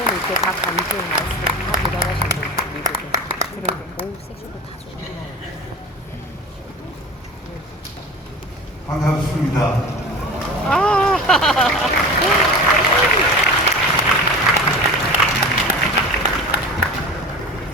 이렇게 다 감정 말씀 다 대단하신 분이거든. 그리고 오 섹시도 다 좋아요. 반갑습니다.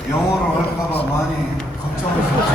영어로 할까봐 많이 걱정하셨죠.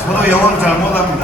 저도 영어를 잘 못합니다.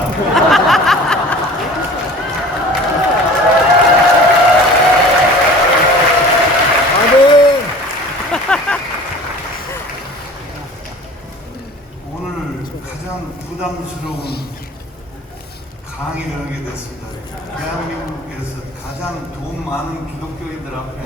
오늘 가장 부담스러운 강의를 하게 됐습니다. 대한민국에서 가장 돈 많은 기독교인들 앞에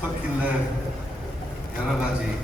섰길래 여러 가지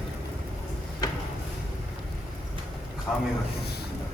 감회가 깊습니다.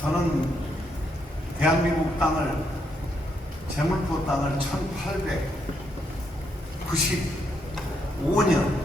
저는 대한민국 땅을, 제물포 땅을 1895년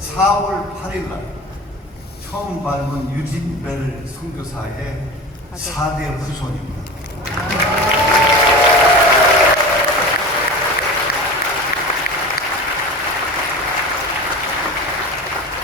4월 8일 날 처음 밟은 유진벨 선교사의 4대 후손입니다.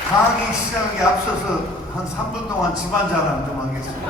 강의 시작에 앞서서 한 3분 동안 집안 자랑 좀 하겠습니다.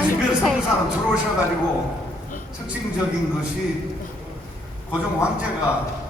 유진벨 선교사는 들어오셔가지고 특징적인 것이 고종 황제가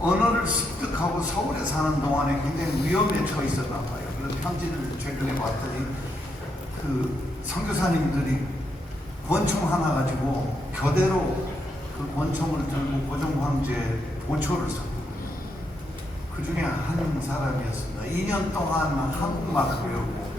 언어를 습득하고 서울에 사는 동안에 굉장히 위험에 처해 있었나 봐요. 그래서 편지를 최근에 봤더니 그 선교사님들이 권총 하나 가지고 교대로 그 권총을 들고 고종 황제 보초를 섰거든요. 그 중에 한 사람이었습니다. 2년 동안 한국말을 배우고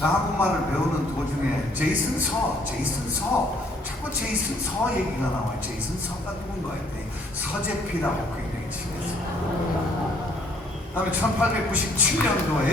그 한국말을 배우는 도중에 제이슨 서 자꾸 제이슨 서 얘기가 나와요. 제이슨 서가 누군가 했더니 서재필하고 굉장히 친했어요. 그 다음에 1897년도에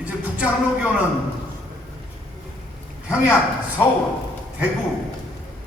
이제 북장로교는 평양, 서울, 대구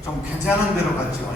좀 괜찮은 데로 갔죠.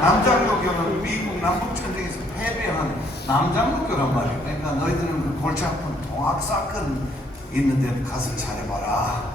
남장로교는 미국 남북전쟁에서 패배한 남장로교란 말이에요. 그러니까 너희들은 그 골치 아픈 동학사건 있는 데 가서 잘해봐라.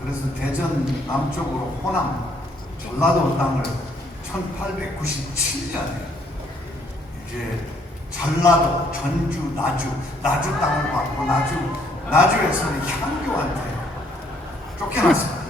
그래서 대전 남쪽으로 호남, 전라도 땅을 1897년에 이제 전라도, 전주, 나주 땅을 받고 나주에서는 향교한테 쫓겨났습니다.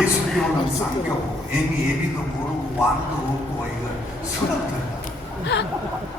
예수비 오는 쌍교고 예비도 모르고 왕도 없고 이걸 서럽더라.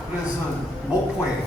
그래서 목포에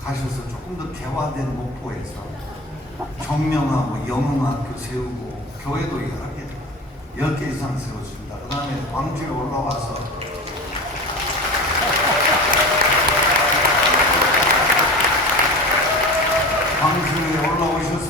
가셔서 조금 더 개화된 목포에서 경명하고 영흥학교 세우고 교회도 10개 이상 세웠습니다. 그 다음에 광주에 올라와서 광주에 올라오셔서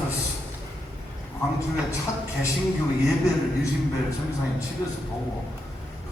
광주의 첫 개신교 예배를 유진벨 선교사님 집에서 보고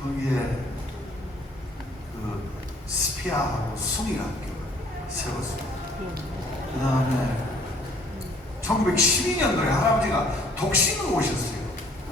거기에 그 스피아하고 숭일학교를 세웠습니다. 그 다음에 1912년도에 할아버지가 독신으로 오셨어요.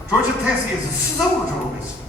조지 테스에서 수석으로 졸업했어요.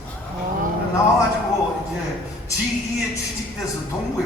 나와가지고 이제 G2에 취직돼서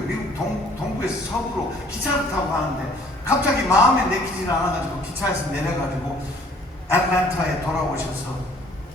미국 동부에서 서부로 기차를 타고 가는데 갑자기 마음에 내키질 않아가지고 기차에서 내려가지고 애틀랜타에 돌아오셔서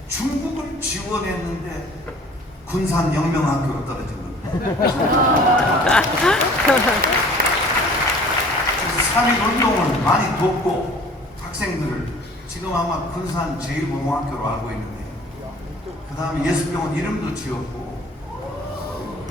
중국을 지원했는데 군산 영명학교로 떨어진 겁니다. 그래서 3.1운동을 많이 돕고 학생들을 지금 아마 군산 제1고등학교로 알고 있는데 그 다음에 예수병원 이름도 지었고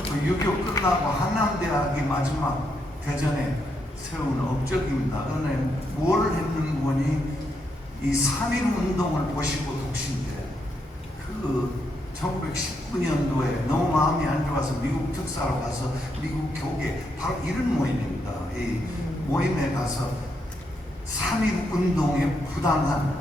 그 6.25 끝나고 한남대학이 마지막 대전에 세운 업적입니다. 그런데 뭘 했는 거니 이 3.1운동을 보시고 독신데 그 1919년도에 너무 마음이 안 좋아서 미국 특사로 가서 미국 교계 바로 이런 모임입니다. 이 모임에 가서 3.1운동에 부당한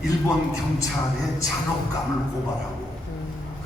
일본 경찰의 잔혹감을 고발하고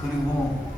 그리고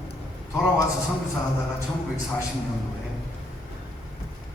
돌아와서 선교사 하다가 1940년도에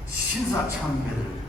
신사참배를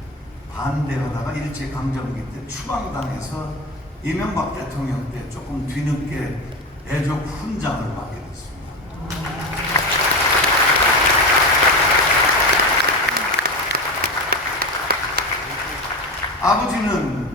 반대하다가 일제강점기 때 추방당해서 이명박 대통령 때 조금 뒤늦게 애족 훈장을 받게 됐습니다. 아버지는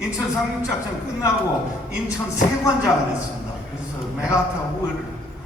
인천 상륙작전 끝나고 인천 세관자가 됐습니다. 그래서 메가타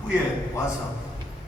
후에 와서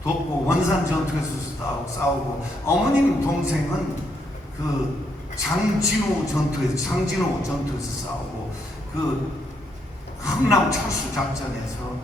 돕고 원산 전투에서 싸우고 어머님 동생은 그 장진호 전투에서 싸우고 그 흥남 철수 작전에서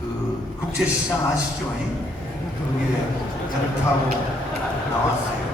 그 국제시장 아시죠? 거기에 배를 타고 나왔어요.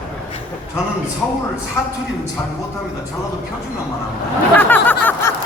저는 서울 사투리는 잘 못합니다. 적어도 표준어만 합니다.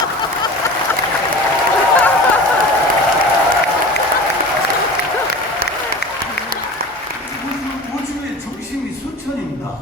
우주의 중심이 순천입니다.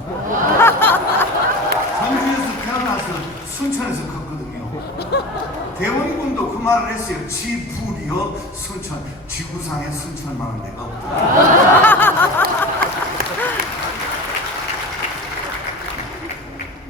전주에서 태어나서 순천에서 컸거든요. 대원군도 그 말을 했어요. 지부리어 순천, 지구상에 순천만한 데가 없다.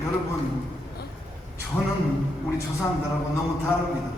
여러분, 저는 우리 조상들하고 너무 다릅니다.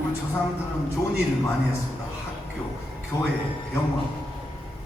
우리 조상들은 좋은 일을 많이 했습니다. 학교, 교회, 병원,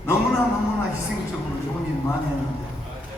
너무나 희생적으로 좋은 일 많이 했는데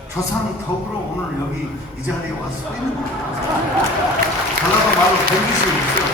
조상 덕으로 오늘 여기 이 자리에 와서 서 있는 거예요. 전라도 말로 뱀기시 없어요.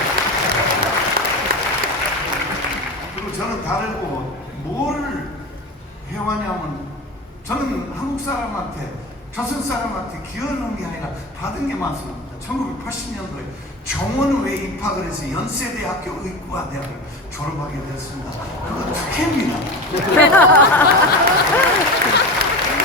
그리고 저는 다르고 뭐를 해왔냐면 저는 한국 사람한테 조선 사람한테 기여한 게 아니라 받은 게 많습니다. 1980년도에 정원외에 입학을 해서 연세대학교 의과대학을 졸업하게 됐습니다. 그거 특혜입니다.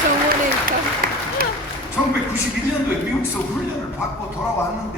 정원에 입학. 1991년도에 미국에서 훈련을 받고 돌아왔는데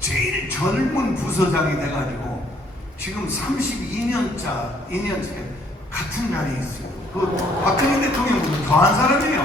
제일 젊은 부서장이 돼가지고 지금 2년째 같은 자리에 있어요. 그 박근혜 대통령보다 더한 사람이에요.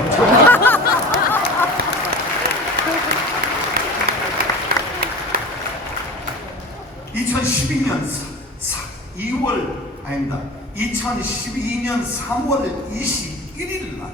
2012년 3월 21일 날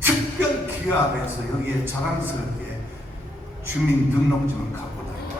특별 기합에서 여기에 자랑스럽게 주민등록증을 갖고 다닙니다.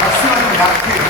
박수가 좀 약해요.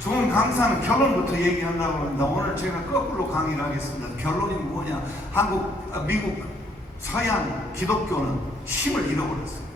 좋은 강사는 결론부터 얘기한다고 합니다. 오늘 제가 거꾸로 강의를 하겠습니다. 결론이 뭐냐? 미국, 서양 기독교는 힘을 잃어버렸어요.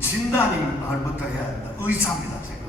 진단이 말부터 해야 한다. 의사입니다, 제가.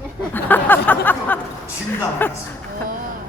기독교 진단하겠습니다.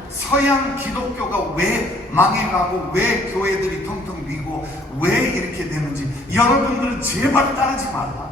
서양 기독교가 왜 망해가고 왜 교회들이 텅텅 비고 왜 이렇게 되는지 여러분들은 제발 따르지 말라.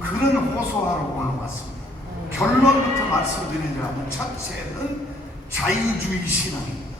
그런 호소하러 오늘 왔습니다. 결론부터 말씀드리자면 첫째는 자유주의 신앙입니다.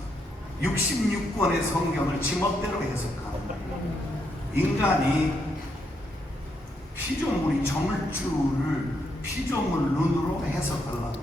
66권의 성경을 지멋대로 해석하는 인간이 피조물이 저물줄을 피조물 눈으로 해석하려고 하는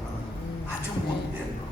아주 못된 거.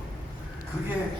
그게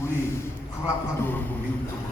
우리 구라파도 그렇고 미국도 그렇고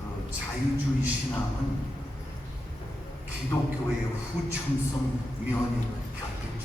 그 자유주의 신앙은 기독교의 후천성 면이 곁들입니다.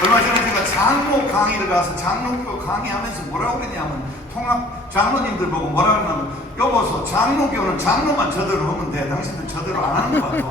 얼마 전에 제가 장로 강의를 가서 장로교 강의하면서 뭐라고 그랬냐면 통합 장로님들 보고 뭐라 그러냐면 여보소 장로교는 장로만 저대로 하면 돼. 당신들 저대로 안 하는 거 같아.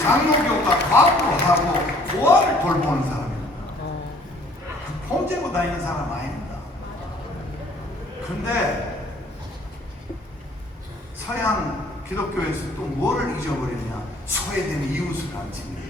장로교가 과부하고 고아를 돌보는 사람입니다. 폼재고 다니는 사람 아닙니다. 근데 서양 기독교에서 또 뭐를 잊어버렸냐? 소외된 이웃을 안 지키는.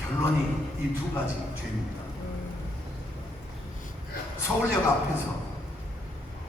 결론이 이 두 가지 죄입니다. 서울역 앞에서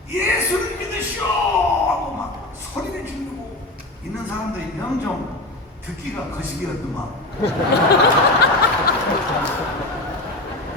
예수를 믿으시오 하고 막 소리를 지르고 있는 사람들이 영종 듣기가 거시기하더만.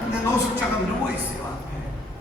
근데 노숙자가 누워있어요 앞에.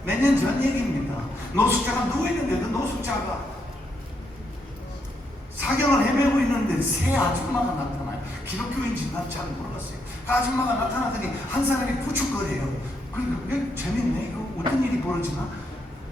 몇 년 전 얘기입니다. 노숙자가 누워있는데 그 노숙자가 사경을 헤매고 있는데 새 아줌마가 나타나요. 기독교인지 난 잘 모르겠어요. 그 아줌마가 나타나더니 한 사람이 부축거려요. 그러니까 왜 재밌네 이거 어떤 일이 벌어지나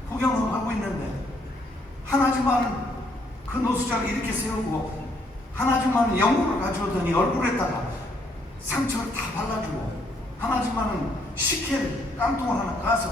구경을 하고 있는데 한 아줌마는 그 노숙자를 이렇게 세우고 한 아줌마는 연고를 가져오더니 얼굴에다가 상처를 다 발라주고 한 아줌마는 식혜를 깡통을 하나 까서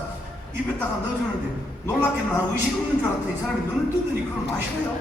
입에다가 넣어주는데 놀랍게는 난 의식 없는 줄 알았더니 이 사람이 눈을 뜨더니 그걸 마셔요.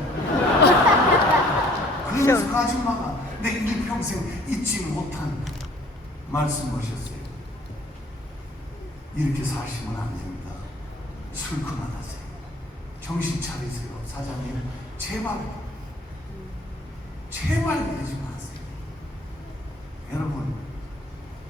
그러면서 그 아줌마가 내 일평생 잊지 못한 말씀하셨어요. 이렇게 사시면 안 됩니다. 술 그만하세요. 정신 차리세요. 사장님, 제발 이러지 마세요. 여러분,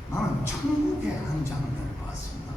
나는 천국의 한 장면을 봤습니다.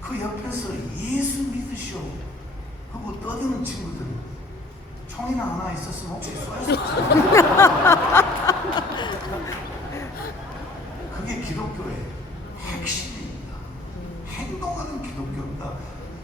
그 옆에서 예수 믿으시오 하고 떠드는 친구들, 총이나 하나 있었으면 혹시 쏘였을 그게 기독교의 핵심입니다. 행동하는 기독교입니다.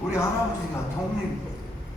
우리 할아버지가 독립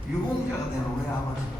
유공자가 된 우리 아버지가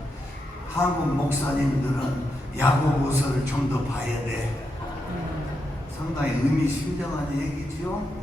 한국 목사님들은 야고보서를 좀 더 봐야 돼. 상당히 의미심장한 얘기지요.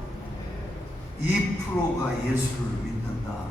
2%가 예수를 믿는다.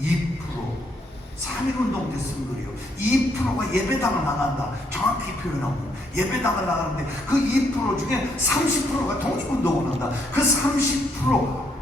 2% 3.1운동 때 쓴 거예요. 2%가 예배당을 나간다. 정확히 표현하면 예배당을 나가는데 그 2% 중에 30%가 독립운동을 한다. 그 30%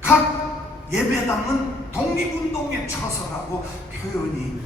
각 예배당은 독립운동의 처소라고 표현이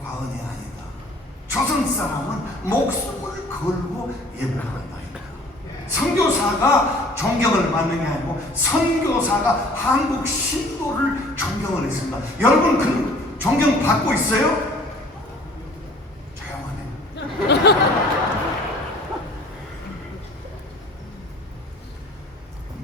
과언이 아니다. 조선 사람은 목숨을 걸고 예배한다. 선교사가 존경을 받는 게 아니고 선교사가 한국 신도를 존경을 했습니다. 여러분 그 존경 받고 있어요? 조용하네.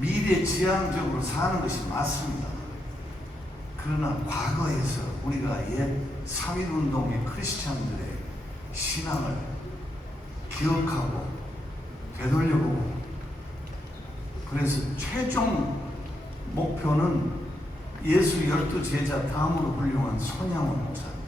미래지향적으로 사는 것이 맞습니다. 그러나 과거에서 우리가 옛 3.1운동의 크리스찬들의 신앙을 기억하고 되돌려보고, 그래서 최종 목표는 예수 12제자 다음으로 훌륭한 손양원 목사입니다.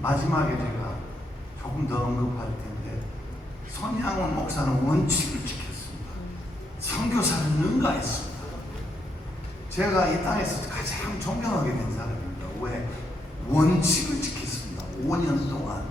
마지막에 제가 조금 더 언급할 텐데, 손양원 목사는 원칙을 지켰습니다. 선교사를 능가했습니다. 제가 이 땅에서 가장 존경하게 된 사람입니다. 왜? 원칙을 지켰습니다. 5년 동안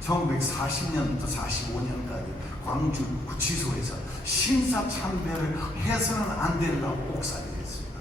1940년부터 45년까지 광주 구치소에서 신사참배를 해서는 안 된다고 옥살이 됐습니다.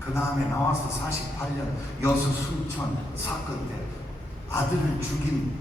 그 다음에 나와서 48년 여수 순천 사건 때 아들을 죽인,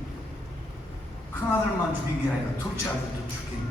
큰아들만 죽인 게 아니라 둘째 아들도 죽인,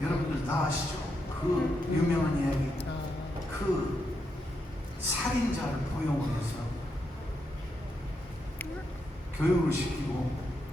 여러분들 다 아시죠? 그 유명한 이야기. 그 살인자를 포용을 해서 교육을 시키고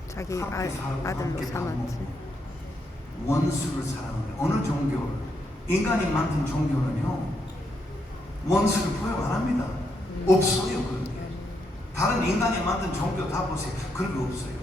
자기 함께 살고 아들로 함께 밥 삼았지. 먹고 원수를 사랑하는 어느 종교, 인간이 만든 종교는요 원수를 포용 안 합니다. 없어요. 그런 게 다른 인간이 만든 종교 다 보세요. 그런 게 없어요.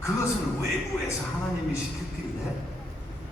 그것은 외부에서 하나님이 시켰길래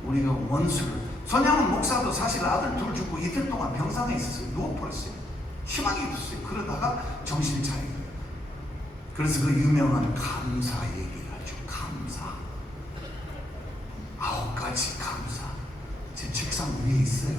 우리가 원수를, 손양원 목사도 사실 아들 둘 죽고 이틀 동안 병상에 있었어요. 누워버렸어요. 희망이 없었어요. 그러다가 정신 차린 거예요. 그래서 그 유명한 감사 얘기를 하죠. 감사. 9가지 감사. 제 책상 위에 있어요.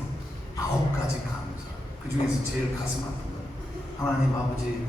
9가지 감사. 그 중에서 제일 가슴 아픈 건 하나님 아버지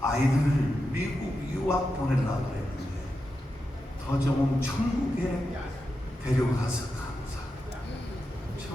아이들을 미국 유학 보내려고 했는데 더 좋은 천국에 데려가서 감사. 참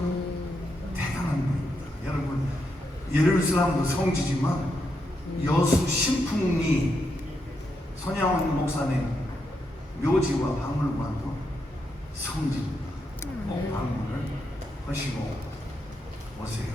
대단한 분입니다. 여러분, 예루살렘도 성지지만 여수 신풍리 손양원 목사님 묘지와 박물관도 성지입니다. 꼭 방문을 하시고 오세요.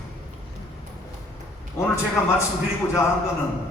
오늘 제가 말씀드리고자 한 거는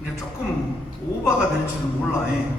이제 조금 오바가 될지는 몰라요.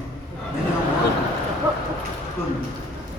왜냐하면 그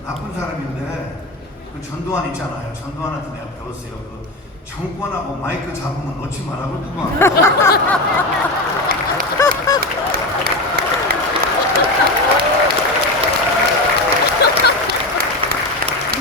나쁜 사람인데 그 전두환 있잖아요. 전두환한테 내가 배웠어요. 그 정권하고 마이크 잡으면 놓지 말라고 그만.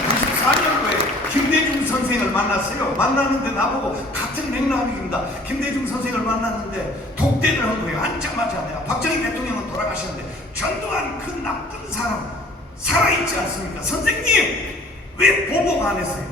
94년도에 김대중 선생을 만났어요. 만났는데 나보고 같은 맥락입니다. 김대중 선생을 만났는데 독대를 한 거예요. 앉자마자 내가 박정희 대통령은 돌아가셨는데 전두환 그 나쁜 사람 살아있지 않습니까? 선생님 왜 보복 안 했어요?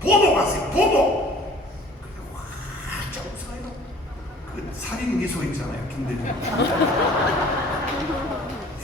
보복하세요. 보복. 그 살인 미소 있잖아요, 김대중.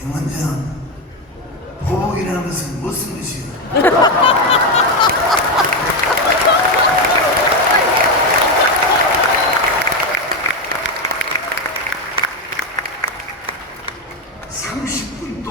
임원장, 보복이라는 것은 무슨 뜻이야?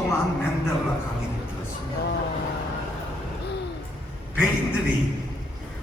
동안 맨델라 강의를 들었습니다. 백인들이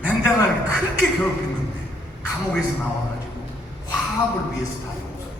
맨델라를 그렇게 괴롭혔는데 감옥에서 나와가지고 화합을 위해서 다 용서해요.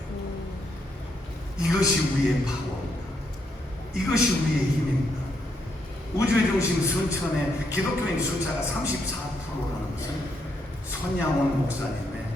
이것이 우리의 파워입니다. 이것이 우리의 힘입니다. 우주의 중심 순천의 기독교인 숫자가 34%라는 것은 손양원 목사님의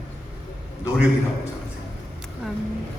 노력이라고 저는 생각합니다.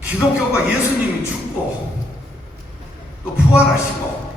기독교가 예수님이 죽고 또 부활하시고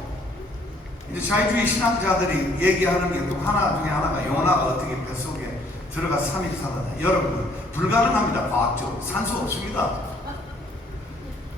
이제 자유주의 신학자들이 얘기하는 게 또 하나 중에 하나가 요나가 어떻게 뱃속에 들어가 3일 살았다. 여러분 불가능합니다. 과학적으로 산소 없습니다.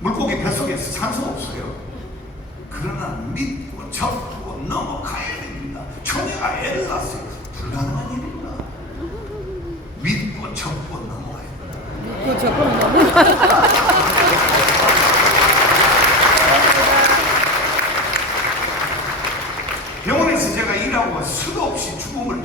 물고기 뱃속에서 산소 없어요. 그러나 믿고 접고 넘어가야 됩니다. 처녀가 애를 낳았어요. 불가능한 일입니다. 믿고 접고 넘어가야 됩니다. 그 저건 병원에서 제가 일하고 수도 없이 죽음을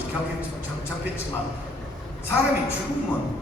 접했지만 사람이 죽으면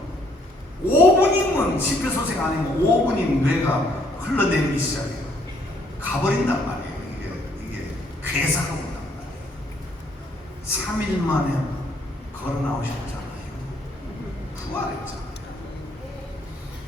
5분이면 심폐소생 아니면 5분이면 뇌가 흘러내리기 시작해요. 가버린단 말이에요. 이게 괴사가 온단 말이에요. 3일 만에 걸어 나오셨잖아요. 부활했잖아요.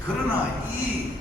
그러나 이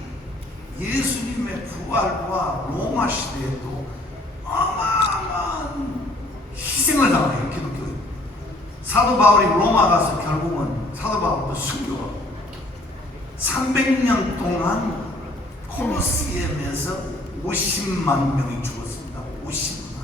예수님의 부활과 로마 시대에도 어마어마한 희생을 당해요. 기독교인. 사도 바울이 로마 가서 결국은 사도 바울도 순교하고 300년 동안 콜로시엠에서 50만 명이 죽었습니다. 50만.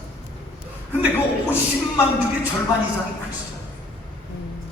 근데 그 50만 중에 절반 이상이 크리스천이에요.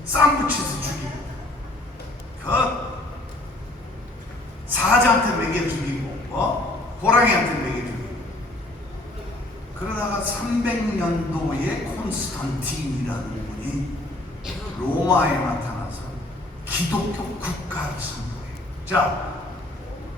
쌈 붙여서 죽이고 그 사자한테 먹여 죽이고 호랑이한테 먹여 죽이고 그러다가 300년도에 콘스탄틴이라는 분이 로마에 나타나서 기독교 국가를 선포해요. 자,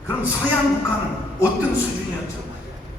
그럼 서양 국가는 어떤 수준이었죠?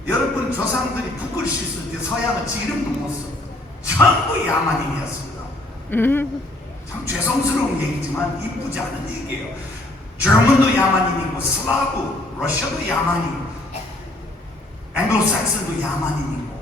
여러분 조상들이 북글 씻을 때 서양은 지 이름도 못 써. 전부 야만인이었습니다. 참 죄송스러운 얘기지만 이쁘지 않은 얘기예요. 저먼도 야만인이고 슬라브, 러시아도 야만이고 앵글로삭슨도 야만인이고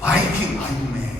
바이킹 아이네.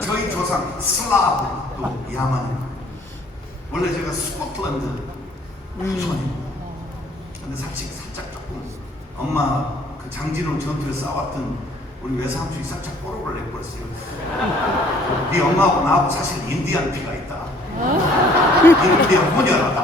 저희 조상 슬라브도 야만인. 원래 제가 스코틀랜드 후손이고 근데 살짝 조금 엄마 그 장진호 전투에 싸웠던 우리 외삼촌이 살짝 뽀록을 내버렸어요. 네 엄마하고 나하고 사실 인디안 피가 있다. 인디안 혼혈하다.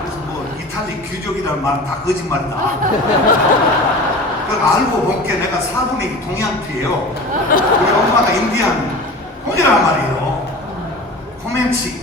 그래서 뭐 이탈리 귀족이라는 말은 다 거짓말이다. 그걸 알고 본 게 내가 4분의 1 동양피예요. 우리 엄마가 인디안 혼혈한 말이에요. 코멘치.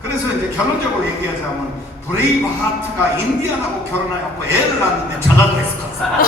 그래서 이제 결론적으로 얘기하자면 브레이브 하트가 인디안하고 결혼하고 애를 낳았는데 전화도 했었어요.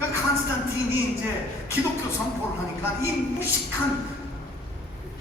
그 콘스탄틴이 이제 기독교 선포를 하니까 이 무식한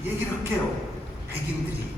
얘기를 할게요. 백인들이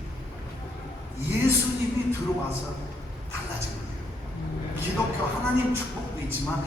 예수님이 들어와서 달라진 거예요. 기독교 하나님 축복도 있지만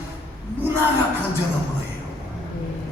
문화가 건전한 거예요.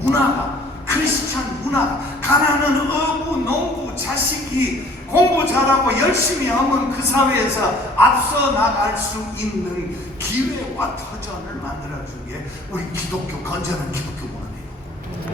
문화가 크리스찬 문화. 가난한 어부, 농부, 자식이 공부 잘하고 열심히 하면 그 사회에서 앞서 나갈 수 있는 기회와 터전을 만들어준 게 우리 기독교 건전한 기독교 문화예요.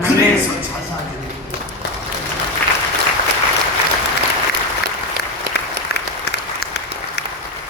그래서 잘 살게 되고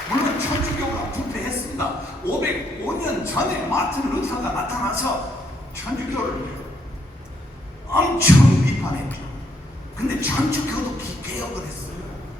물론 천주교가 부패했습니다. 505년 전에 마틴 루터가 나타나서 천주교를 엄청 비판했죠. 근데 천주교도 개혁을 했어요.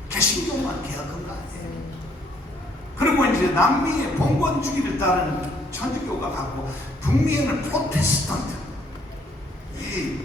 개신교만 개혁한 거 아니에요. 그리고 이제 남미의 봉건주의를 따른 천주교가 갖고 북미에는 프로테스탄트, 이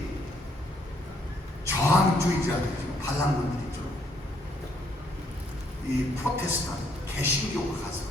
저항주의자들이죠. 반란군들이죠. 이 프로테스탄트 개신교가 가서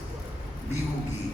미국이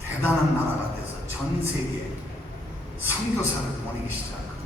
대단한 나라가 돼서 전 세계에 선교사를 보내기 시작한 거예요.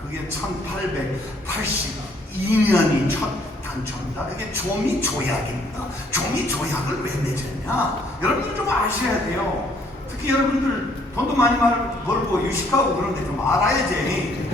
그게 1882년이 첫 단초입니다. 그게 조미조약입니다. 조미조약을 왜 맺었냐? 여러분들 좀 아셔야 돼요. 특히 여러분들 돈도 많이 벌고 유식하고 그런데 좀 알아야지.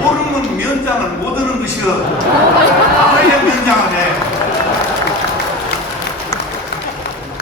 모르면 면장을 못 하는 것이여. 알아야 면장을 해.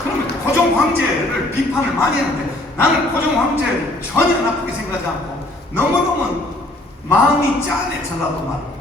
그러면 고종 황제를 비판을 많이 했는데 나는 고종 황제를 전혀 나쁘게 생각하지 않고 너무너무 마음이 짠해. 전라도 말로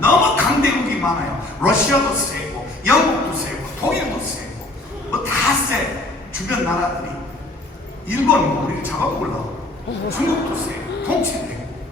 너무 강대국이 많아요. 러시아도 세고 영국도 세고 독일도 세고 뭐 다 세. 주변 나라들이 일본 우리를 잡아먹으려고 중국도 세고 통치되고.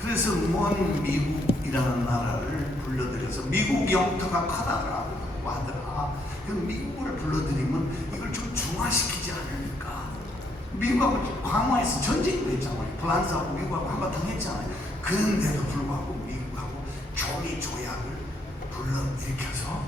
그래서 먼 미국이라는 나라를 불러들여서 미국 영토가 크다라고 하더라. 그 미국을 불러들이면 이걸 좀 중화시키지 않을까. 미국하고 광화에서 전쟁도 했잖아요. 프랑스하고 미국하고 한바탕 했잖아요. 그런데도 불구하고 미국하고 조기 조약을 불러일으켜서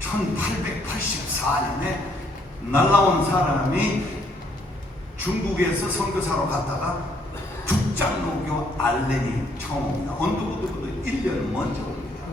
1884년에 날라온 사람이 중국에서 선교사로 갔다가 죽장로교 알렌이 처음 옵니다. 언더우드보다 1년 먼저 옵니다.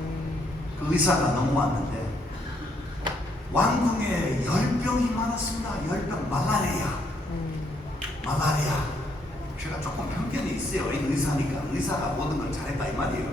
그 의사가 넘어왔는데 왕궁에 열병이 많았습니다. 열병, 말라리아. 제가 조금 편견이 있어요. 의사니까 의사가 모든 걸 잘했다 이 말이에요.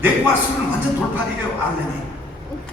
내과 수는 완전 돌팔이에요. 알렌이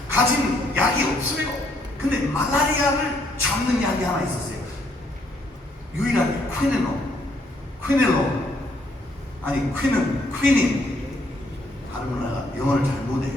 가진 약이 없어요. 근데 말라리아를 잡는 약이 하나 있었어요. 유일하게 퀴닌. 발음을 내가 영어를 잘 못해.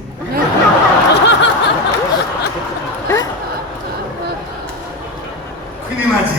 퀴닌하제.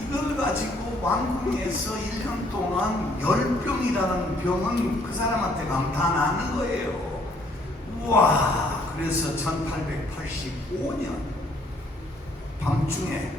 이걸 가지고 왕궁에서 1년 동안 열병이라는 병은 그 사람한테 가면 다 나는 거예요. 우와. 그래서 1885년 밤중에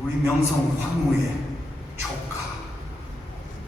우리 명성 황후의 조카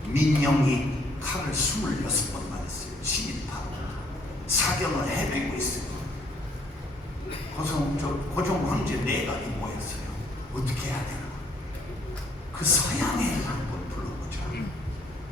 민영이 칼을 26번 맞았어요. 진입하고 사경을 헤매고 있어요. 고종 황제 내각이 모였어요. 어떻게 해야 되나? 그 서양애를 한번 불러보자.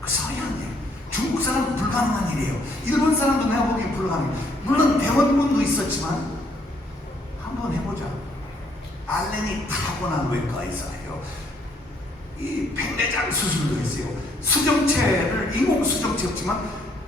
그 서양애. 중국 사람도 불가능한 일이에요. 일본 사람도 내가 보기엔 불가능해요. 물론 대원군도 있었지만 한번 해보자. 알렌이 타고난 외과 의사예요. 이 백내장 수술도 했어요. 수정체를 인공 수정체였지만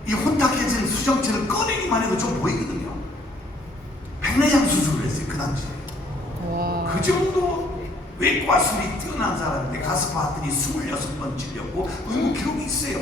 이 혼탁해진 수정체를 꺼내기만 해도 좀 보이거든요. 백내장 수술을 했어요. 그 당시에. 그 정도 외과술이 뛰어난 사람인데 가서 봤더니 26번 찔렸고 의무 기록이 있어요.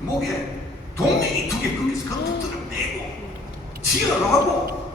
목에 동맹이 2개 끊겨서 그 두드려 매고 치열하고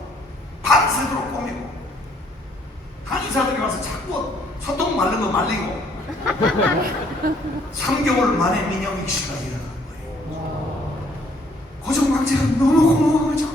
밤새도록 꼬매고 한의사들이 와서 자꾸 소똥 말른 거 말리고 3개월 만에 민영익 씨가 일어난 거예요. 고종 황제가 너무 고마워하죠.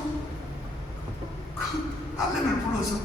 그 알렌을 불러서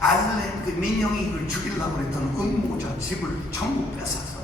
알렌 그 민영익을 죽이려고 했던 음모자 집을 전부 뺏어서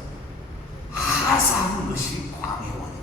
하사한 것이 광해원입니다.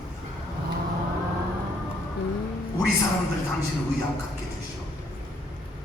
우리 사람들 당신은 의학 갖게 되시오.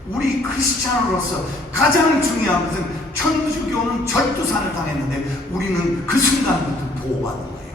우리 크리스찬으로서 가장 중요한 것은 천주교는 절두산을 당했는데 우리는 그 순간부터 보호받는 거예요.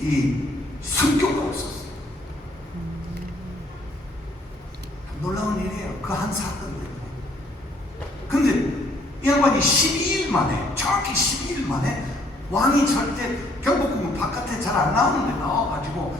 이 순교가 없었어요. 놀라운 일이에요. 그 한 사건 때문에. 근데 이 양반이 12일 만에, 정확히 12일 만에 왕이 절대 경복궁은 바깥에 잘 안 나오는데 나와가지고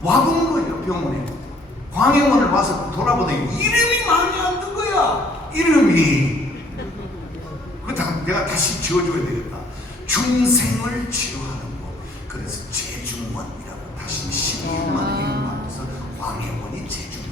와본 거예요. 병원에. 광해원을 와서 돌아보더니 이름이 마음에 안 든 거야. 이름이. 내가 다시 지어줘야 되겠다. 중생을 치료하는 거. 그래서 제중원이라고 다시 12일 만에 이름 바꿔서 광해원이 제중원입니다.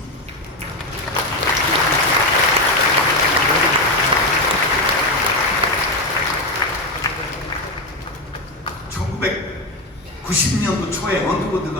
1990년도 초에 언더우드가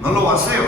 놀러 왔어요.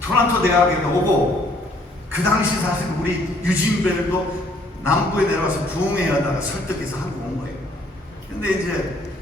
토론토 대학에 오고 그 당시 사실 우리 유진벨도 남부에 내려와서 부흥회하다가 설득해서 한국 온 거예요. 근데 이제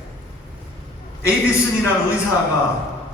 에이비슨이라는 의사가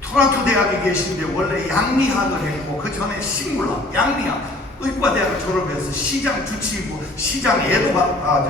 토론토 대학에 계신데 원래 양리학을 했고 그 전에 식물학, 양리학 의과대학을 졸업해서 시장 주치의고 시장 애도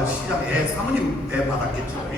시장 애 사모님 애 받았겠죠.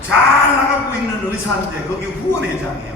잘 나가고 있는 의사인데 거기 후원회장이에요.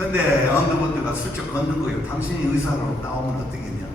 근데 언더버드가 슬쩍 걷는 거예요. 당신이 의사로 나오면 어떻겠냐.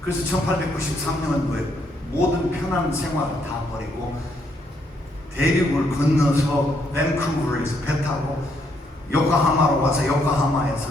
그래서 1893년도에 모든 편한 생활을 다 버리고 대륙을 건너서 밴쿠버에서 배 타고 요코하마로 와서 요코하마에서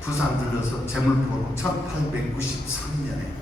부산 들러서 제물포로 1893년에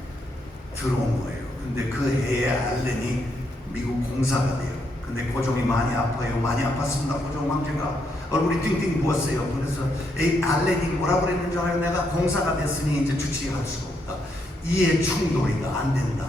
들어온 거예요. 근데 그 해에 알렌이 미국 공사가 돼요. 근데 고종이 많이 아파요. 많이 아팠습니다. 고종 황제가 얼굴이 띵띵 부었어요. 그래서 알렌이 뭐라 그랬는 줄 알아요? 내가 공사가 됐으니 이제 주치할 수가 없다. 이해 충돌이다. 안 된다.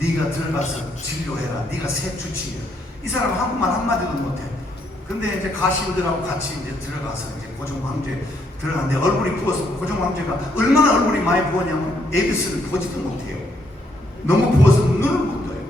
네가 들어가서 진료해라. 네가 새 주치해. 이 사람 한국말 한마디도 못해. 근데 이제 가신들하고 같이 이제 들어가서 이제 고종 황제 들어갔는데 얼굴이 부어서 고종 황제가 얼마나 얼굴이 많이 부었냐면 에디슨을 보지도 못해요. 너무 부어서 눈을 못 떠요.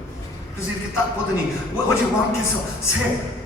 그래서 이렇게 딱 보더니 어제 왕께서 새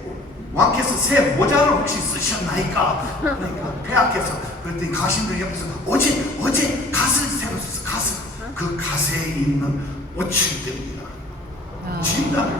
모자를 혹시 쓰셨나이까? 그러니까 폐하께서 그랬더니 가신들 옆에서 어제 갓을 새로 썼어. 그 갓에 있는 옷을 뗍니다. 진단을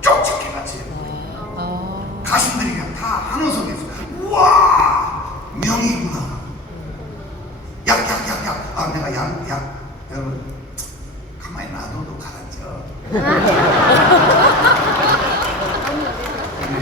쪽집게 같이 해요. 가신들이 그냥 다 한우 속에서 우와 명이구나. 약. 아 내가 약 여러분 가만히 놔둬도 가라앉죠.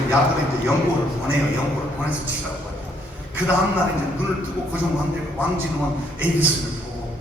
약을 이제 영고를 보내요. 영고를 보내서 치라고 하죠. 그 다음날 이제 눈을 뜨고 고종 황제가 왕진원 에디슨을 보고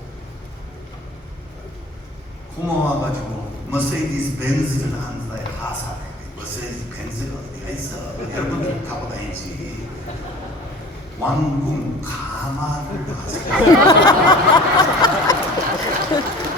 고마워가지고 머세디스 벤츠를 한다에 하사해. 머세디스 벤츠가 어디가 있어? 여러분 좀 타고 다니지. 왕궁 가마를 하세요.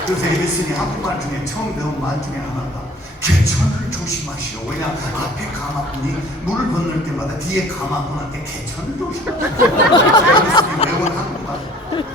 그래서 에디슨이 한국말 중에 처음 배운 말 중에 하나가 개천을 조심하시오. 왜냐 앞에 가마꾼이 물을 건널 때마다 뒤에 가마꾼한테 개천을 조심하시오. 에디슨이 외운 한국말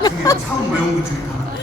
중에 처음 외운 것 중에 하나.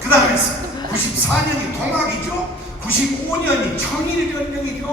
그 다음에 94년이 동학이죠. 95년이 청일전쟁이죠.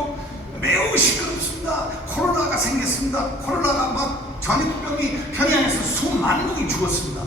매우 시끄럽습니다. 코로나가 생겼습니다. 코로나가 막 전염병이 평양에서 수만 명이 죽었습니다.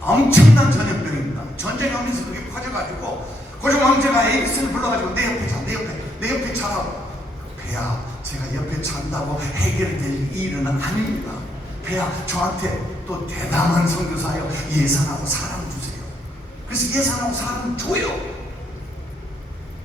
엄청난 전염병입니다. 전쟁이 오면서 그게 퍼져가지고 고종 황제가 에디슨을 불러가지고 내 옆에 자라고. 폐하, 제가 옆에 잔다고 해결될 일은 아닙니다. 폐하, 저한테 또 대담한 선교사여 예산하고 사람 주세요. 그래서 예산하고 사람 줘요.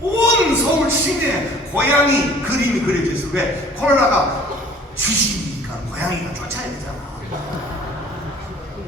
온 서울 시내에 고양이 그림이 그려져 있어요. 왜? 코로나가 주시니까 고양이가 쫓아야 되잖아.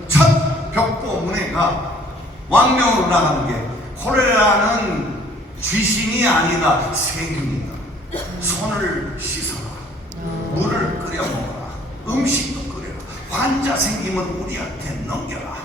첫 벽보 문에가 왕명으로 나가는 게 콜레라는 귀신이 아니다. 세균이다. 손을 씻어라. 물을 끓여 먹어라. 음식도 끓여라. 환자 생기면 우리한테 넘겨라.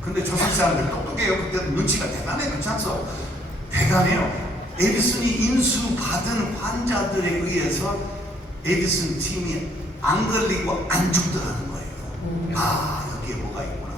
근데 조선 사람들 똑똑해요. 그때 눈치가 대단해. 그렇지 않소? 대단해요. 에디슨이 인수받은 환자들에 의해서 에디슨 팀이 안 걸리고 안 죽더라는 거예요. 아, 여기에 뭐가 있구나.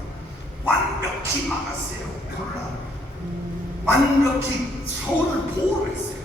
완벽히 막았어요. 코로나. 완벽히 서울을 보호를 했어요.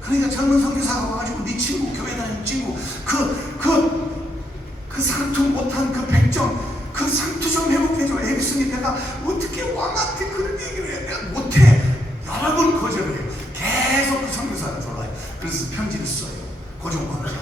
그러니까 젊은 선교사가 와가지고 네 친구, 교회 다니는 친구, 그 상투 못한 그 백정, 그 상투 좀 회복해줘. 에디슨이 내가 어떻게 왕한테 그런 얘기를 해? 내가 못해. 여러 번 거절을 해요. 계속 그 선교사가 졸라요. 그래서 편지를 써요. 고종 황제한테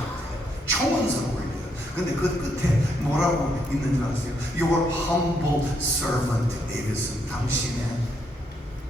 청원서를 올려요. 근데 그 끝에 뭐라고 있는 줄 아세요? Your humble servant 에디슨. 당신의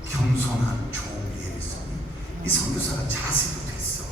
겸손한 종 에디슨이. 이 선교사가 자세도 됐어.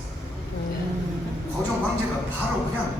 고종 황제가 바로 그냥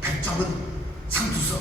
백정은 상투 써.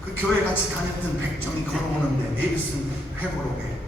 그 교회 같이 다녔던 백정이 걸어오는데 에디슨 회고록에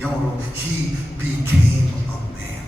영어로 He became a man.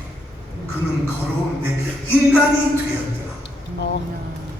그는 걸어오는데 인간이 되었더라.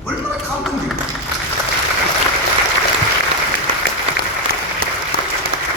얼마나 감동적이야.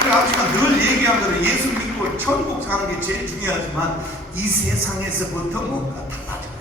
아버지가 늘 얘기한 거는 예수 믿고 천국 사는 게 제일 중요하지만 이 세상에서부터 뭔가 달라져야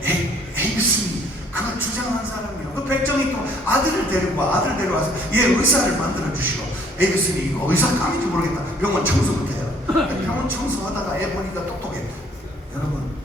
돼. 에이슨 그거 주장한 사람이에요. 그 백정이 또 아들을 데려와서 얘 의사를 만들어 주시오. 에디슨이 이거 의사감인지 모르겠다. 병원 청소부터 해라. 병원 청소하다가 애 보니까 똑똑해. 여러분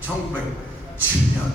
1907년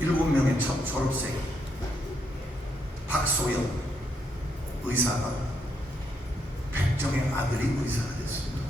7명의 첫 졸업생 박소영 의사가 백정의 아들이 의사가 됐습니다.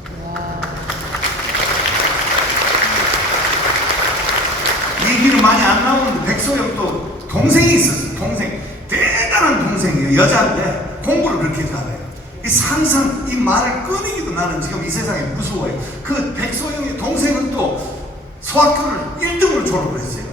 얘기는 많이 안 나오는데 백소영도 동생이 있었어요. 동생, 대단한 동생이에요. 여자인데 공부를 그렇게 잘해요. 이 상상 이 말을 끊이기도 나는 지금 이 세상에 무서워요. 그 백소영의 동생은 또 소학교를 1등으로 졸업을 했어요.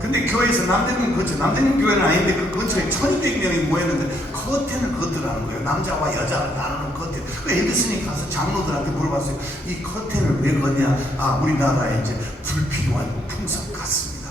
근데 교회에서 남대문 근처, 남대문 교회는 아닌데 그 근처에 1200명이 모였는데 커튼을 걷더라는 거예요. 남자와 여자를 나누는 커튼. 그 에디슨이 가서 장로들한테 물어봤어요. 이 커튼을 왜 걷냐? 아, 우리나라에 이제 불필요한 풍습 같습니다.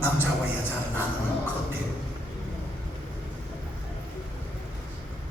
남자와 여자를 나누는 커튼.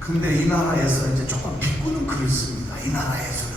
근데 이 나라에서 이제 조금 비꼬는 글을 씁니다. 이 나라에서는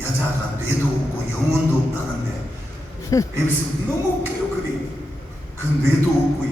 여자가 뇌도 없고 영혼도 없다는데 에디슨 너무 웃겨요. 글이. 그 뇌도 없고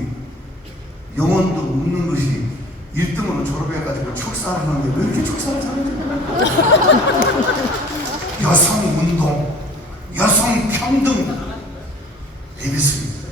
영혼도 없는 것이 1등으로 졸업해가지고 축사를 하는데 왜 이렇게 축사를 잘하지? 여성운동, 여성평등 에디슨입니다.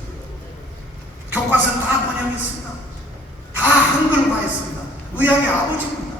교과서 다 번역했습니다. 다 한글화했습니다. 의학의 아버지입니다.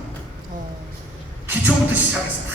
기초부터 시작해서 다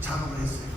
작업을 했어요.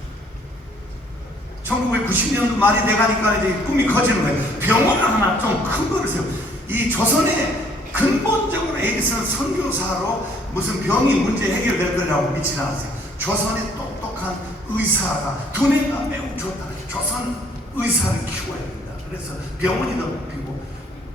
1990년도 말이 돼가니까 이제 꿈이 커지는 거예요. 병원을 하나 좀 큰 거를 세워. 이 조선에 근본적으로 에디슨은 선교사로 무슨 병이 문제 해결될 거라고 믿지 않았어요. 조선의 똑똑한 의사가 두뇌가 매우 좋다. 조선 의사를 키워야 된다. 그래서 병원이 더 높이고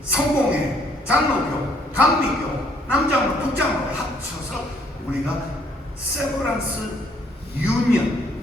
성공회, 장로교, 감리교, 남장로, 북장로 합쳐서 우리가 세브란스 유년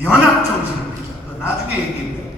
연합 정신을 피자. 나중에 얘기해요.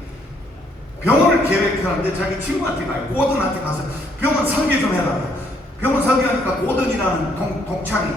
병원을 계획하는데 자기 친구한테 가요. 고든한테 가서 병원 설계 좀 해라. 병원 설계하니까 고든이라는 동창이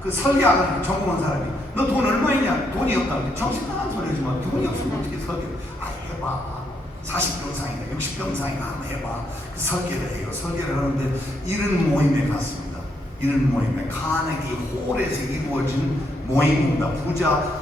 그 설계학을 전공한 사람이 너 돈 얼마 있냐? 돈이 없다는데 정신 나간 소리지만 돈이 없으면 어떻게 설계를? 아, 해봐. 40병상인가 60병상인가 한번 해봐. 그 설계를 해요. 설계를 하는데 이런 모임에 갔습니다. 이런 모임에 카네기 홀에서 이루어진 모임입니다. 부자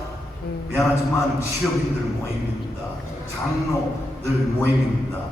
미안하지만 실업인들 모임입니다. 장로들 모임입니다.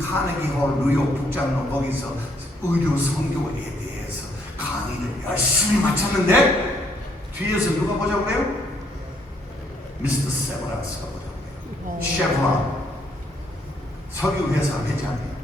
카네기 홀 뉴욕 북장로 거기서 의료 선교에 대해서 강의를 열심히 마쳤는데 뒤에서 누가 보자고 그래요? 미스터 세브란스가 보자고 그래요. 쉐브론 석유 회사 회장이에요.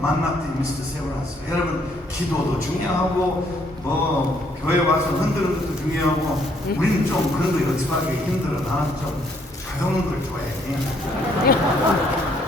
만났더니 미스터 세브란스. 여러분 기도도 중요하고 뭐 교회 와서 흔드는 것도 중요하고 우리는 좀 그런 거 연습하기 힘들어. 나는 좀 조용한 걸 좋아해.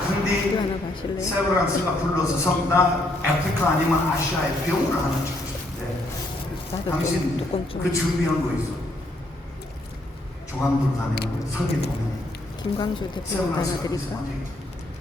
근데 세브란스가 불러서 나 아프리카 아니면 아시아에 병원을 하나 주는데 당신 그 준비한 거 있어. 조감도로 다니는 거 설계 보면 김광주 대표님 전화드릴까?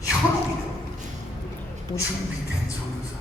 현혹이 되고 준비된 선교사.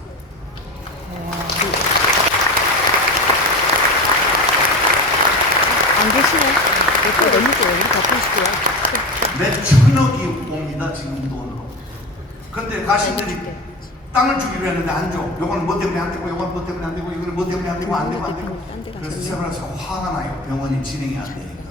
안 계시네. 또 너무 좋아요. 우리 같은 시대야. 몇 천억이 옵니다 지금 돈으로. 근데 가신들이 땅을 주기로 했는데 안 줘. 요거는 뭐 때문에 안 되고, 요거는 뭐 때문에 안 되고, 이거는 뭐 때문에 안 되고, 안 되고, 안 되고. 그래서 세브란스가 화가 나요. 병원이 진행이 안 되니까.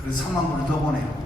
그래서 3만 불을 더 보내요.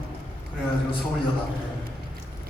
그래가지고 서울여다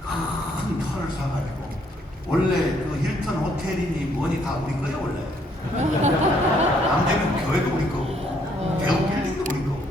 큰 턴을 사가지고 원래 그 힐튼 호텔이니 뭐니 다 우리 거예요 원래. 남대문 교회도 우리 거고 대우 빌딩도 우리 거고.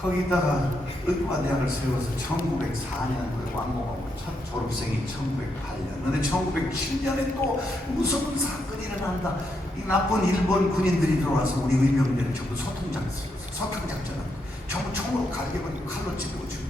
거기다가 의과 대학을 세워서 1904년 완공하고 첫 졸업생이 1908년. 근데 1907년에 또 무서운 사건이 일어난다. 이 나쁜 일본 군인들이 들어와서 우리 의병대를 전부 소탕작전을 전부 총으로 갈겨버리고 칼로 찌르고 죽이고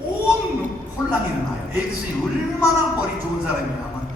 온 혼란이 일어나요. 에디슨이 얼마나 머리 좋은 사람이냐면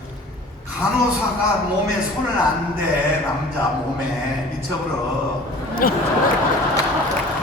간호사가 몸에 손을 안 대. 남자 몸에 미쳐버려.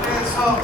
그래서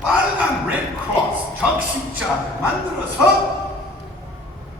빨간 레드크로스 적십자를 만들어서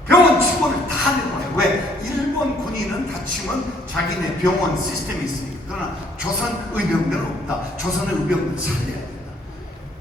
병원 직원을 다 내보내요. 왜? 일본 군인은 다치면 자기네 병원 시스템이 있으니까. 그러나 조선 의병대는 없다. 조선의 의병대를 살려야 된다.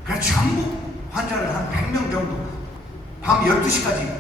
그래서 전부 환자를 한 100명 정도 밤 12시까지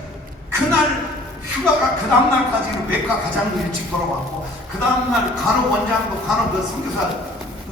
그날 휴가가 그 다음날까지는 외과 과장도 일찍 돌아왔고 그 다음날 간호원장도 간호 선교사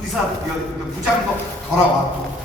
의사 부장도 돌아왔고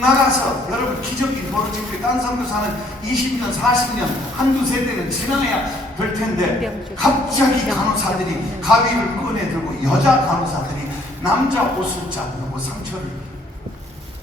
나가서 여러분 기적이 벌어지고 딴 선교사는 20년 40년 한두 세대는 지나야 될 텐데 갑자기 간호사들이 가위를 꺼내 들고 여자 간호사들이 남자 옷을 자르고 상처를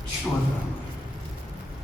치료하더라는 거예요.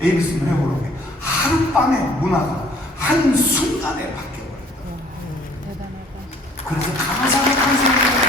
에이비스는 해보라고 해요. 하룻밤에 문화가 한순간에 바뀌어버렸다. 대단하다. 그래서 가사가 탄생해요.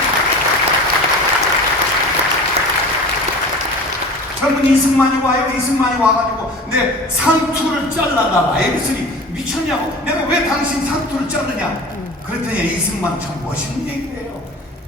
젊은 이승만이 와요. 이승만이 와가지고 내 상투를 잘라달라. 에이비스니 미쳤냐고. 내가 왜 당신 상투를 자르냐. 그랬더니 이승만 참 멋있는 얘기예요.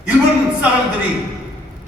일본 사람들이,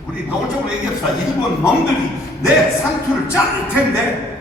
우리 노골적으로 얘기합시다. 일본 놈들이 내 상투를 자를 텐데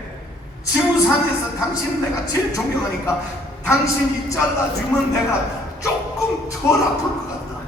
지구상에서 당신은 내가 제일 존경하니까 당신이 잘라주면 내가 조금 덜 아플 것 같다.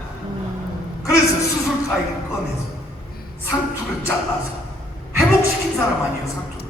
그래서 수술가위를 꺼내서 상투를 잘라서, 회복시킨 사람 아니에요. 상투를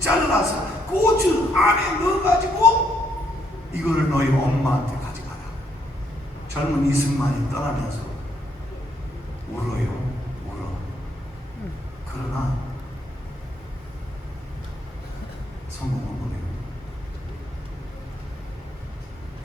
잘라서 꼬주 안에 넣어가지고 이거를 너희 엄마한테 가져가라. 젊은 이승만이 떠나면서 울어요. 울어. 그러나 성공은 못해요.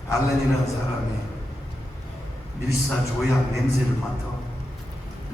알렌이라는 사람이 밀사 조약 냄새를 맡아.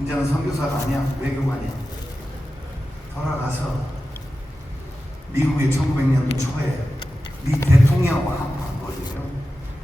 이제는 선교사가 아니야. 외교관이야. 돌아가서 미국의 1900년 초에 미 대통령하고 한판 벌이에요.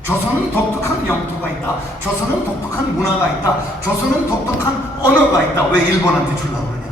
조선은 독특한 영토가 있다. 조선은 독특한 문화가 있다. 조선은 독특한 언어가 있다. 왜 일본한테 주려고 그러냐.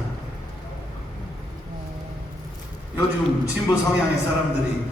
요즘 진보 성향의 사람들이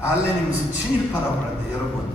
알렌이 무슨 친일파라고 그러는데, 여러분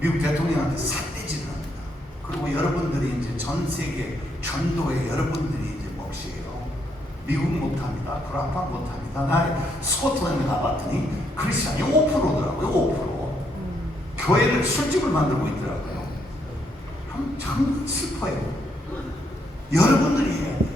미국 대통령한테 삿대질을 합니다. 그리고 여러분들이 이제 전 세계 전도에 여러분들이 이제 몫이에요. 미국 못합니다. 프랑스 못합니다. 나 스코틀랜드 가봤더니 크리스찬이 5%더라고요. 5%. 교회를 술집을 만들고 있더라고요. 참 슬퍼요. 여러분들이 해야 돼요.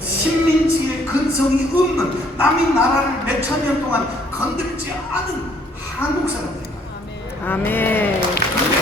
식민지의 근성이 없는, 남의 나라를 몇천 년 동안 건들지 않은 한국 사람들이 가요. 아멘. 그런데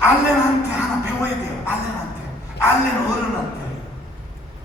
알렌한테 하나 배워야 돼요. 알렌 어른한테.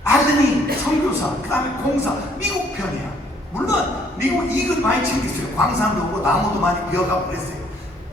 알렌이 선교사, 그 다음에 공사, 미국 편이야. 물론 미국 이익은 많이 챙겼어요. 광산도 오고 나무도 많이 비어가고 그랬어요.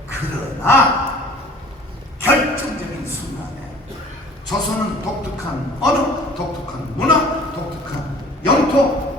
그러나 결정적인 순간에 조선은 독특한 언어, 독특한 문화, 독특한 영토.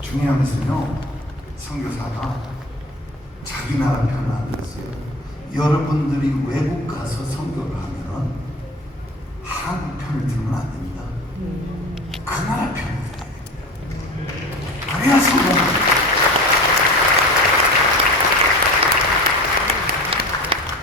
중요한 것은요, 선교사가 자기 나라 편을 안 들었어요. 여러분들이 외국 가서 선교를 하면은 한국 편을 들면 안 됩니다. 그 나라 편을 들어야 됩니다. 그래야 성공합니다.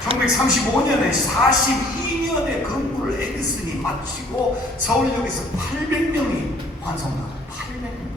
1935년에 42년의 근무를 에디슨이 마치고 서울역에서 800명이 환송나고 800명.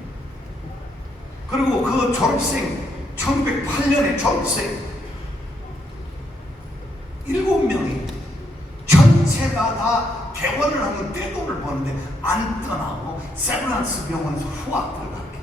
그리고 그 졸업생 1908년에 졸업생 7명이 전체가 다 개원을 하면 떼돈을 버는데 안 떠나고 세브란스 병원에서 후학 들어갈게.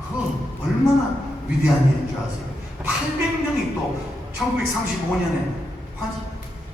그 얼마나 위대한 일인 줄 아세요? 800명이 또 1935년에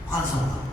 환송하고.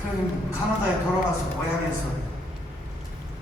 그럼 카나다에 돌아가서 고향에서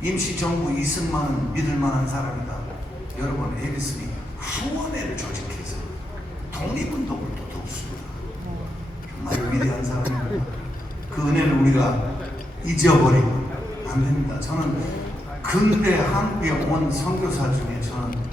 임시정부 이승만은 믿을만한 사람이다. 여러분, 에디슨이 후원회를 조직해서 독립운동을 또 돕습니다. 정말 위대한 사람입니다. 그 은혜를 우리가 잊어버리면 안 됩니다. 저는 근대 한국에 온 선교사 중에 저는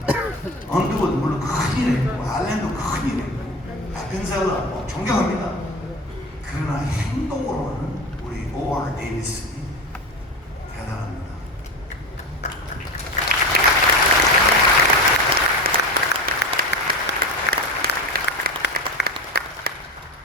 언더우드 물론 큰일이고 알렌도 큰일이고 아펜셀러 뭐 존경합니다. 그러나 행동으로는 우리 O.R. 데이비슨이 대단합니다.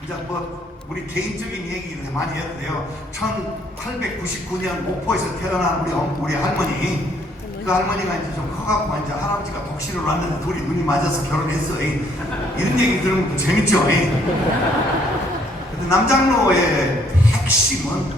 이제 뭐 우리 개인적인 얘기를 많이 해도 돼요. 1899년 목포에서 태어난 우리 할머니, 그 할머니가 이제 좀 커갖고 이제 할아버지가 독신으로 왔는데 둘이 눈이 맞아서 결혼했어. 이런 얘기 들으면 또 재밌죠. 근데 남장로의 핵심은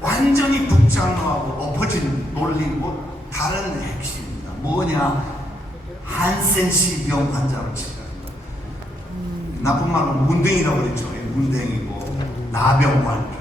완전히 북장로하고 엎어진 논리고 다른 핵심입니다. 뭐냐? 한센시 병 환자로 치료합니다. 나쁜 말로 문댕이라고 그랬죠. 문댕이고 나병 환자.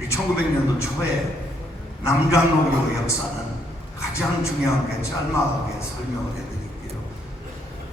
1900년도 초에 남장로교 역사는 가장 중요한 게 짤막하게 설명을 해드릴게요.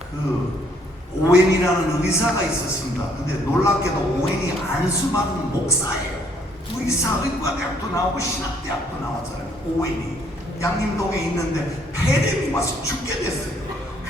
그 오웬이라는 의사가 있었습니다. 근데 놀랍게도 오웬이 안수받은 목사예요. 의사, 의과대학도 나오고 신학대학도 나왔잖아요. 오웬이 양림동에 있는데 폐렴이 와서 죽게 됐어요.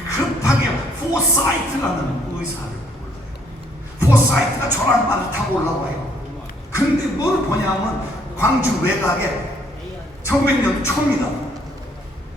급하게 포사이트라는 의사를 불러요. 포사이트가 조랑말을 타고 올라와요. 근데 뭘 보냐면 광주 외곽에 1900년 초입니다.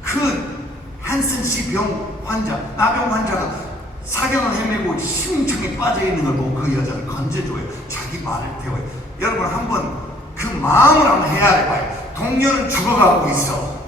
그 한슨 씨 병 환자, 나병 환자가 사경을 헤매고 심층에 빠져있는 걸 보고 그 여자를 건져줘요. 자기 말을 태워요. 여러분 한번 그 마음을 한번 헤아려봐요. 동료는 죽어가고 있어.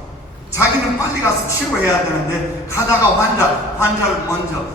자기는 빨리 가서 치료해야 되는데 가다가 환자를 먼저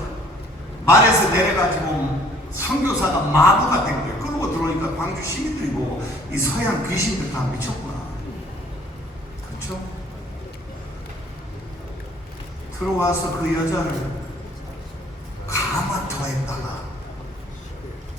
말에서 내려가지고 선교사가 마부가 된 거예요. 그러고 들어오니까 광주 시민들이 보고 이 서양 귀신들 다 미쳤구나. 그렇죠? 들어와서 그 여자를 가마터에다가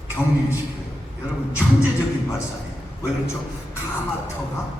격리시켜요. 여러분 천재적인 발상이에요. 왜 그렇죠? 가마터가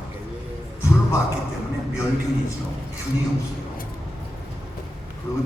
불을 받기 때문에 멸균이죠. 균이 없어요.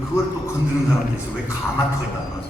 그걸 또 건드는 사람들이 있어요. 왜 가마터에다 넣어요?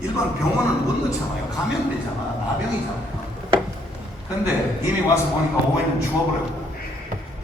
일반 병원은 못 넣잖아요. 감염되잖아. 나병이잖아요. 근데 이미 와서 보니까 오웬은 죽어버렸고,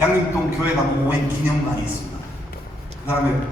양림동 교회 가면 오웬 기념관이 있습니다. 그 다음에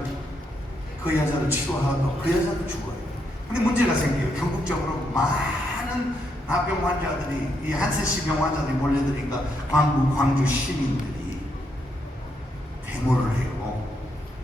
그 여자를 치료하고 그 여자도 죽어요. 근데 문제가 생겨요. 전국적으로 많은 나병 환자들이, 이 한센씨 병 환자들이 몰려드니까 광주 시민들이 데모를 해요.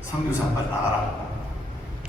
선교사 빨리 나가라고.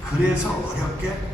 그래서 어렵게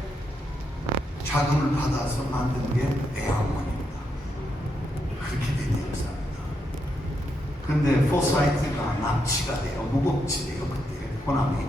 자금을 받아서 만든 게 애학원입니다. 그렇게 된 역사입니다. 근데 포사이트가 납치가 돼요. 무법지대요. 그때 호남이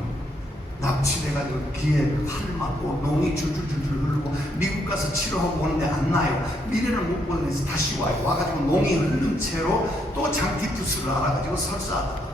납치돼가지고 귀에 칼을 맞고 농이 줄줄줄줄 흐르고 미국 가서 치료하고 오는데 안 나요. 미래를 못 보면서 다시 와요. 와가지고 농이 흐른 채로 또 장티투스를 알아가지고 설사하다가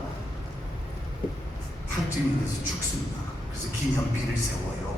탈증이 돼서 죽습니다. 그래서 기념비를 세워요.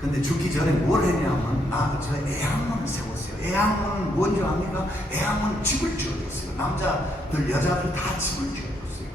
근데 죽기 전에 뭘 했냐면 저 애학문을 세웠어요. 애학문은 뭔지 압니까? 애학문은 집을 지어줬어요. 남자들 여자들 다 집을 지어줬어요.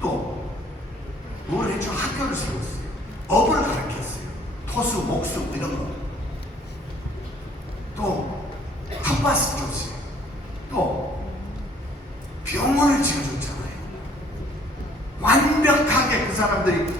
또 뭘 했죠? 학교를 세웠어요. 업을 가르쳤어요. 토수, 목수 이런 거. 또 텃밭을 줬어요. 또 병원을 지어줬잖아요. 완벽하게 그 사람들이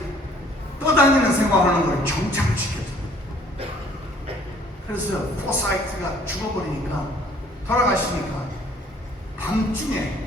떠다니는 생활하는 걸 정착을 시켜줘요. 그래서 포사이트가 죽어버리니까, 돌아가시니까 밤중에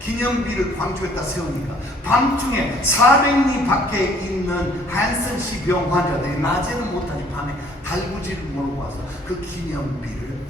기념비를 광주에다 세우니까 밤중에 400리 밖에 있는 한센씨 병 환자들이 낮에는 못하니 밤에 달구지를 몰고 와서 그 기념비를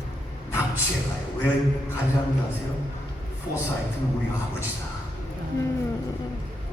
납치해 가요. 왜 가져가는지 아세요? 포사이트는 우리 아버지다.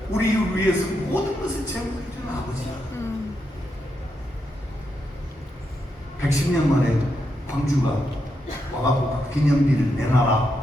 우리를 위해서 모든 것을 제공해주는 아버지다. 110년 만에 광주가 와갖고 그 기념비를 내놔라.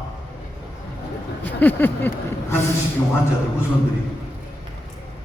한수씨 병 환자들 우선들이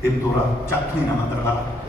냅둬라. 짝퉁이나 만들어가라.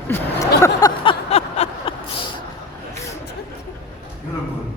여러분,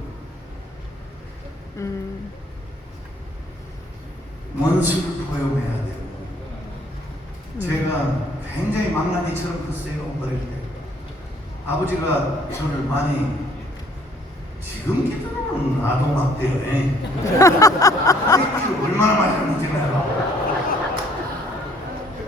원수를 포용해야 돼요. 제가 굉장히 망나니처럼 컸어요. 어릴 때 아버지가 저를 많이, 지금 기준으로는 아동학대요. 얼마나 많이 하는지 알아.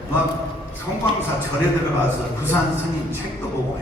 막 성광사 절에 들어가서 부산 스님 책도 보고,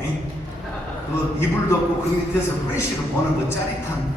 그 이불 덮고 그 밑에서 플래시로 보는 그 짜릿한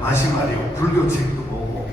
맛이 말이에요. 불교 책도 보고,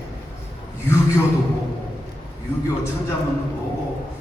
유교도 보고, 유교 천자문도 보고,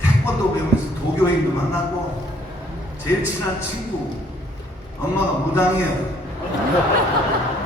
태권도 배우면서 도교인도 만나고, 제일 친한 친구 엄마가 무당이에요.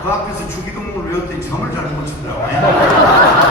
그 앞에서 주기동문을 외웠더니 점을 잘 못 치더라고요.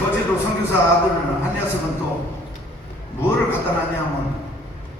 거제도 선교사 아들은 한 녀석은 또 뭐를 갖다 놨냐면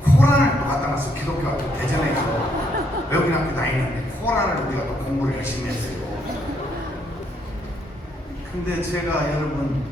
코란을 또 갖다 놨어. 기독교 학교 대전에 가고 외국인 학교 다니는데 코란을 우리가 또 공부를 열심히 했어요. 근데 제가 여러분,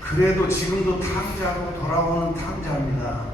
그래도 지금도 탕자로 돌아오는 탕자입니다.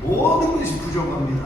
모든 것이 부족합니다.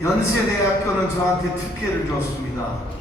연세대학교는 저한테 특혜를 줬습니다.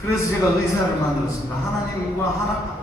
그래서 제가 의사를 만들었습니다. 하나님과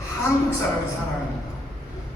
한국 사람의 사랑입니다.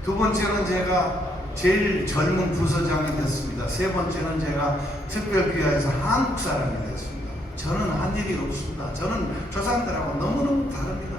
두 번째는 제가 제일 젊은 부서장이 됐습니다. 세 번째는 제가 특별귀화에서 한국 사람이 됐습니다. 저는 한 일이 없습니다. 저는 저 사람들하고 너무너무 다릅니다.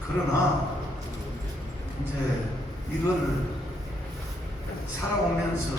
그러나 이제 이걸 살아오면서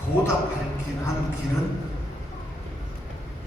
보답할 한 길은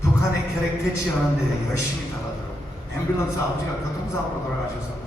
북한의 캐릭 퇴치하는데 열심히 달아들었고, 앰뷸런스 아버지가 교통사고로 돌아가셔서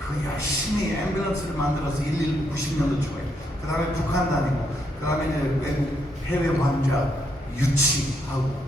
그 열심히 앰뷸런스를 만들어서 119 90년도 초에, 그 다음에 북한 다니고, 그 다음에 이제 외국 해외 환자 유치하고.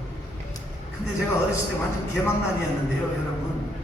근데 제가 어렸을 때 완전 개망난이었는데요, 여러분.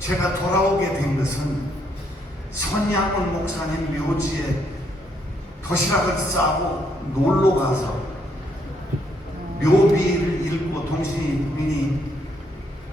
제가 돌아오게 된 것은 손양원 목사님 묘지에 도시락을 싸고 놀러 가서 묘비를 읽고 동시민이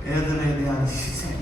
애들에 대한 희생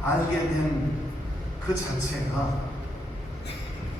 알게 된 그 자체가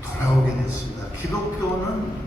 돌아오게 됐습니다. 기독교는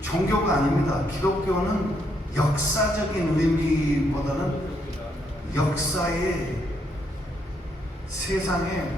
종교가 아닙니다. 기독교는 역사적인 의미보다는 역사의 세상의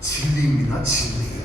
진리입니다. 진리.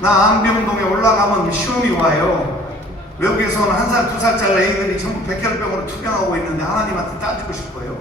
나 안병동에 올라가면 시험이 와요. 외국에서는 1살, 2살짜리 애기들이 전부 백혈병으로 투병하고 있는데 하나님한테 따지고 싶어요.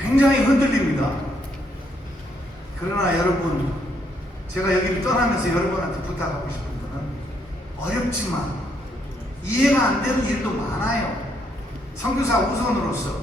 굉장히 흔들립니다. 그러나 여러분, 제가 여기를 떠나면서 여러분한테 부탁하고 싶은 거는, 어렵지만 이해가 안 되는 일도 많아요. 선교사 우선으로서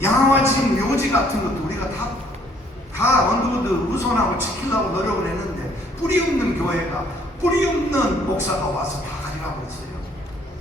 양화진 묘지 같은 것도 우리가 다 언더우드 우선하고 지키려고 노력을 했는데, 뿌리 없는 교회가, 뿌리 없는 목사가 와서 다 가져가고 있어요.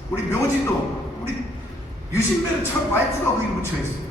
우리 묘지도, 우리 유신배는 첫 와이프가 거기 묻혀있어요.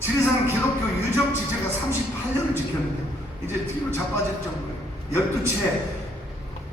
지리산 기독교 유적지 제가 38년을 지켰는데 이제 뒤로 자빠질 정도예요. 12채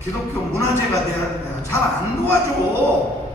기독교 문화재가 돼야 하는데 잘 안 도와줘.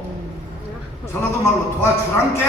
전라도 말로 도와주란께?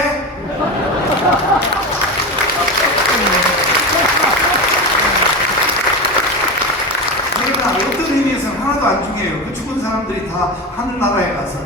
그러나 어떤 의미에서는 하나도 안 중요해요. 그 죽은 사람들이 다 하늘나라에 가서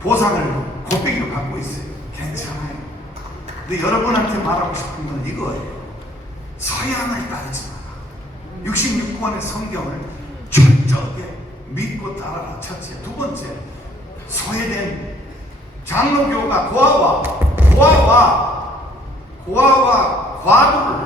보상을 곱빼기로 받고 있어요. 괜찮아요. 근데 여러분한테 말하고 싶은 건 이거예요. 서양을 따르지 마라. 66권의 성경을 철저하게 믿고 따라라. 첫째. 두 번째, 소외된 장로교가 고아와 과부를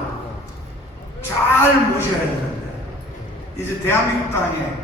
잘 모셔야 되는데, 이제 대한민국 땅에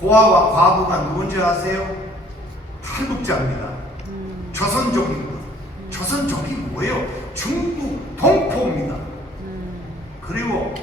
고아와 과부가 누군지 아세요? 탈북자입니다. 조선족입니다. 조선족이 뭐예요? 중국 동포입니다. 그리고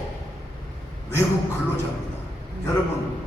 외국 근로자입니다. 여러분,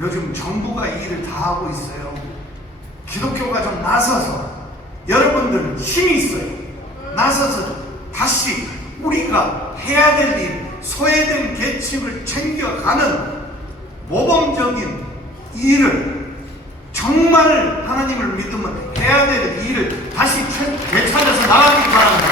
요즘 정부가 이 일을 다 하고 있어요. 기독교가 좀 나서서, 여러분들 힘이 있어요. 나서서 다시 우리가 해야 될 일, 소외된 계층을 챙겨가는 모범적인 일을, 정말 하나님을 믿으면 해야 될 일을 다시 되찾아서 나가기 바랍니다.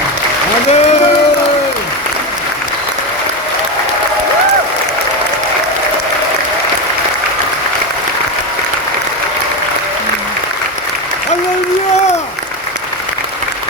아멘.